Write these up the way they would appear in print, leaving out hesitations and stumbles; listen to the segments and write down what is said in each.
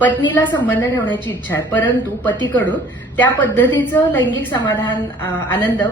पत्नीला संबंध ठेवण्याची इच्छा आहे, परंतु पतीकडून त्या पद्धतीचं लैंगिक समाधान आनंद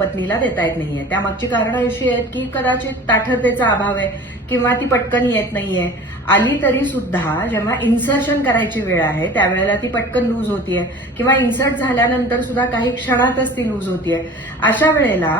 पत्नीला देता येत नाहीये. त्यामागची कारणं अशी आहेत की कदाचित ताठरतेचा अभाव आहे किंवा ती पटकन येत नाहीये. आली तरी सुद्धा जेव्हा इन्सर्शन करायची वेळ आहे त्यावेळेला ती पटकन लूज होतीये किंवा इन्सर्ट झाल्यानंतर सुद्धा काही क्षणातच ती लूज होतीये. अशा वेळेला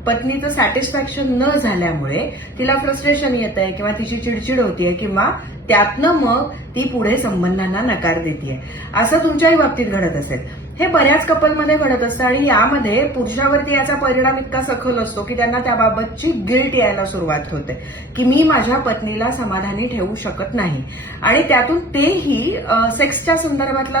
पत्नीचं सॅटिस्फॅक्शन न झाल्यामुळे तिला फ्रस्ट्रेशन येत आहे किंवा तिची चिडचिड होतीये किंवा त्यातनं मग ती पुढे संबंधांना नकार देते. असं तुमच्याही बाबतीत घडत असेल. हे बऱ्याच कपलमध्ये घडत असतं आणि यामध्ये पुरुषावरती याचा परिणाम इतका सखोल असतो की त्यांना त्याबाबतची गिल्ट यायला सुरुवात होते की मी माझ्या पत्नीला समाधानी ठेवू शकत नाही आणि त्यातून तेही सेक्सच्या संदर्भातला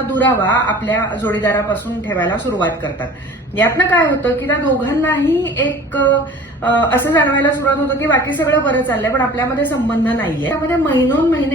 दुरावा आपल्या जोडीदारापासून ठेवायला सुरुवात करतात. यातनं काय होतं की त्या दोघांनाही एक असं जाणवायला सुरुवात होतं की बाकी सगळं बरं चाललंय पण आपल्यामध्ये संबंध नाहीये. त्यामध्ये महिनोन महिने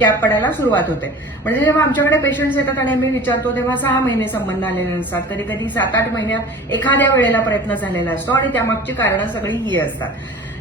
गॅप पडायला सुरुवात होते. म्हणजे जेव्हा आमच्याकडे पेशंट्स येतात आणि आम्ही विचारतो तेव्हा 6 महिने संबंध आलेले नसतात, कधी कधी 7-8 महिन्यात एखाद्या वेळेला प्रयत्न झालेला असतो आणि त्यामागची कारणं सगळी ही असतात.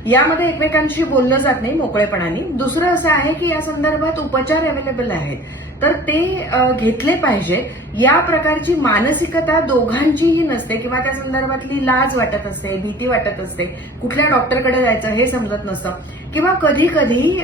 यामध्ये एकमेकांशी बोललं जात नाही मोकळेपणाने. दुसरं असं आहे की या संदर्भात उपचार अवेलेबल आहेत तर ते घेतले पाहिजे. या प्रकारची मानसिकता दोघांचीही नसते किंवा त्या संदर्भातली लाज वाटत असते, भीती वाटत असते, कुठल्या डॉक्टरकडे जायचं हे समजत नसतं किंवा कधी कधी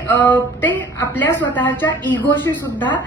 ते आपल्या स्वतःच्या इगोशी सुद्धा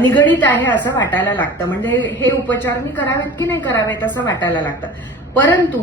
निगडीत आहे असं वाटायला लागतं. म्हणजे हे उपचार मी करावेत की नाही करावेत असं वाटायला लागतं. परंतु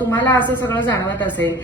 तुम्हाला असं सगळं जाणवत असेल,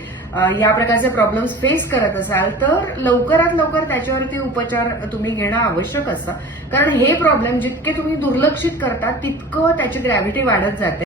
या प्रकारचे प्रॉब्लेम्स फेस करत असाल तर लवकरात लवकर त्याच्यावरती उपचार तुम्ही घेणं आवश्यक असतं. कारण हे प्रॉब्लेम जितके तुम्ही दुर्लक्षित करता तितकं त्याची ग्रॅव्हिटी वाढत जाते.